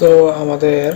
তো আমাদের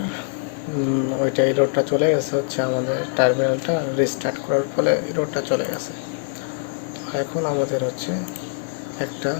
ওইটা এররটা চলে গেছে, হচ্ছে আমাদের টার্মিনালটা রিস্টার্ট করার ফলে এররটা চলে গেছে। তো এখন আমাদের হচ্ছে একটা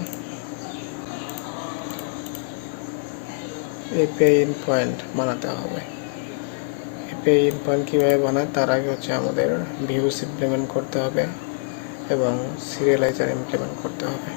এপিআই ইন পয়েন্ট বানাতে হবে। এপিআই ইন পয়েন্ট কীভাবে বানায় তার আগে হচ্ছে আমাদের ভিউস ইমপ্লিমেন্ট করতে হবে এবং সিরিয়ালাইজার ইমপ্লিমেন্ট করতে হবে।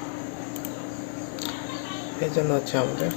এই জন্য হচ্ছে আমাদের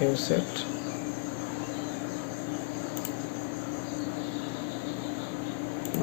ভিউসেট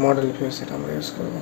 মডেল ভিউসেট আমরা ইউজ করব।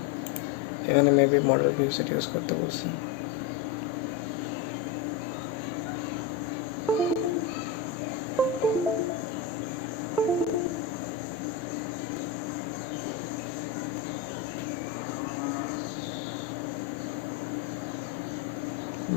এখানে মেবি মডেল ভিউসেট ইউজ করতে বলছি।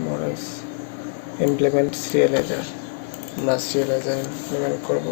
মডেলস ইমপ্লিমেন্ট সিরিয়ালাইজার, আমরা সিরিয়ালাইজার ইমপ্লিমেন্ট করব।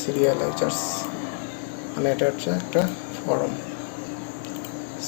সিরিয়ালাইজার্স মানে এটা হচ্ছে একটা ফর্ম।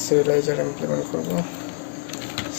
সিরিয়ালাইজার ইমপ্লিমেন্ট করব।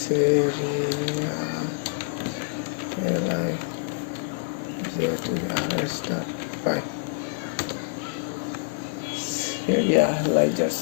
সিরিয়ালাইজার্স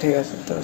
ঠিক আছে। তো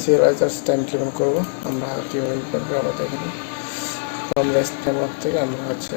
সিরিয়ালাইজার্সটা ইমপ্লিমেন্ট করবো। আমরা কীভাবে করবো আমাদের এখানে ফ্রম রেস্ট ফ্রেমওয়ার্ক থেকে আমরা হচ্ছে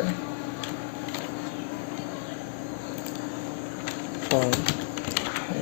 from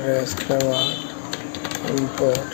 rest framework import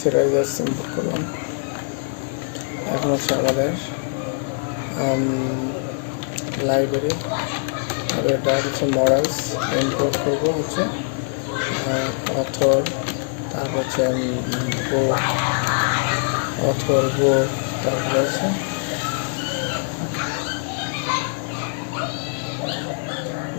serializers import করলাম। এখন হচ্ছে আমাদের লাইব্রেরি আর এটা হচ্ছে মডেলস ইম্পোর্ট করবো হচ্ছে অথর, তারপর হচ্ছে বুক, তারপর হচ্ছে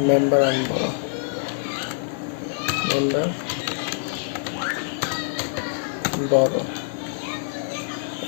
মেম্বার আনবো, মেম্বার বড়।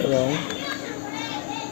এবং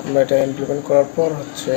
আমরা এটা ইমপ্লিমেন্ট করার পর হচ্ছে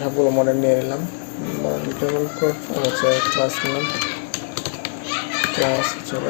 সবগুলো মডেল নিয়ে নিলাম। ইমপ্লিমেন্ট করার পর হচ্ছে ক্লাস নিলাম। ক্লাস ছিল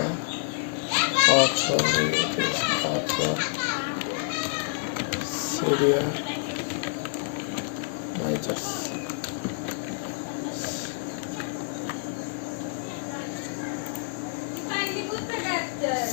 অথর সিরিয়ালাইজার্স।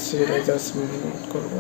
সিরিয়ালাইজার্স করবো।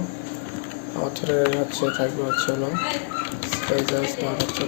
অথরের হচ্ছে থাকবে হচ্ছে হলো সিরিয়ালাইজার্স, না হচ্ছে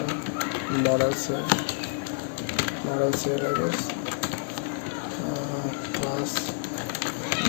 মডেল সিরিয়ালাইজার্স। ক্লাস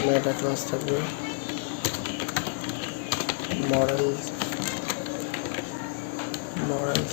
মেটা ক্লাস থাকবে মডেল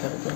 থাকবে।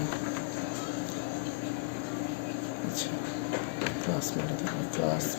আচ্ছা, ক্লাস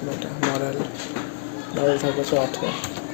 মেটা মডেল থাকবে হচ্ছে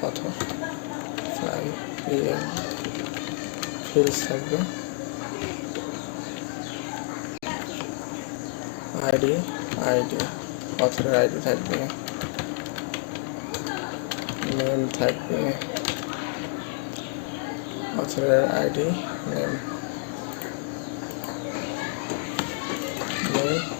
অথর ফিল্ডস থাকবে আইডি অথরের আইডি থাকবে, নেম থাকবে অথরের আইডি নেম,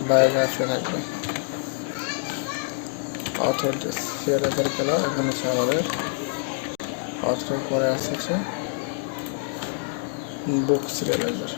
বায়োগ্রাফি থাকবে। অথর সিরিয়ালাইজার গেল। এখন হচ্ছে আমাদের অথর পরে আসছে বুক সিরিয়ালাইজার।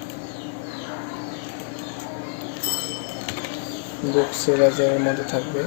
বুক সিরিয়ালাইজারের মধ্যে থাকবে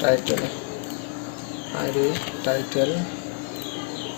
টাইটেল, আইডি, টাইটেল,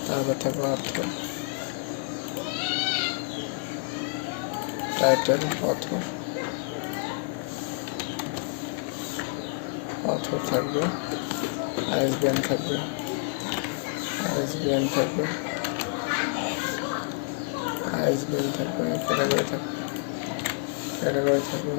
তারপর থাকবে অথর, টাইটেল, অথর থাকবে, আইএসবিএন থাকবে, ক্যাটাগরি থাকবে,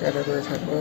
ক্যাটাগরি থাকবে।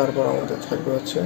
তারপর আমাদের থাকবে হচ্ছে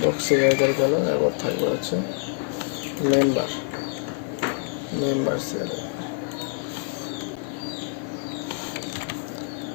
বুক সিরিয়ালাইজার গেল। এবার থাকবে হচ্ছে মেম্বার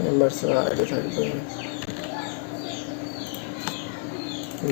মেম্বার্সের আইডি থাকবে,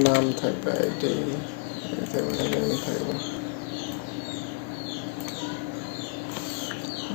নাম থাকবে, আইডি নেম থাকবে,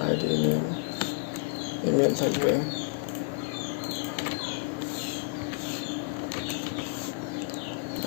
আইডি নেম, ইমেল থাকবে,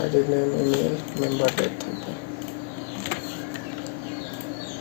ID name, email, member date থাকবে,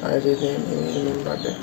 ID name, email, member date.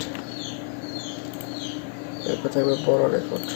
এরপর থাকবে বড় রেকর্ড,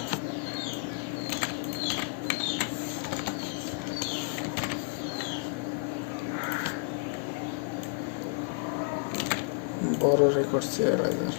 বড় রেকর্ড সিরিয়ালাইজার।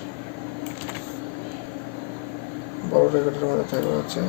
বড় রেকর্ডের মধ্যে থাকবে হচ্ছে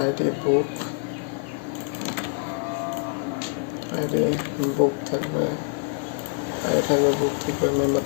আইডি বুক, আইডি বুক থাকবে, আইডি থাকবে, বুক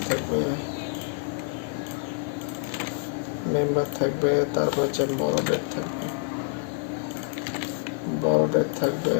থাকবে, মেম্বার থাকবে, তারপর হচ্ছে বড় ডেট থাকবে,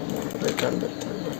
এবং রিটার্ন ডেট থাকবে।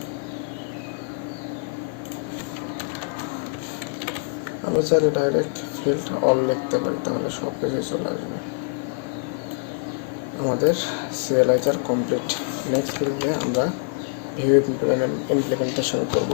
আমরা চাইলে ডাইরেক্ট ফিল্ড অল লিখতে পারি, তাহলে সব কিছুই চলে আসবে। আমাদের সিরিয়ালাইজার কমপ্লিট। নেক্সট ভিডিওতে আমরা ভিউ ইমপ্লিমেন্টেশন করব।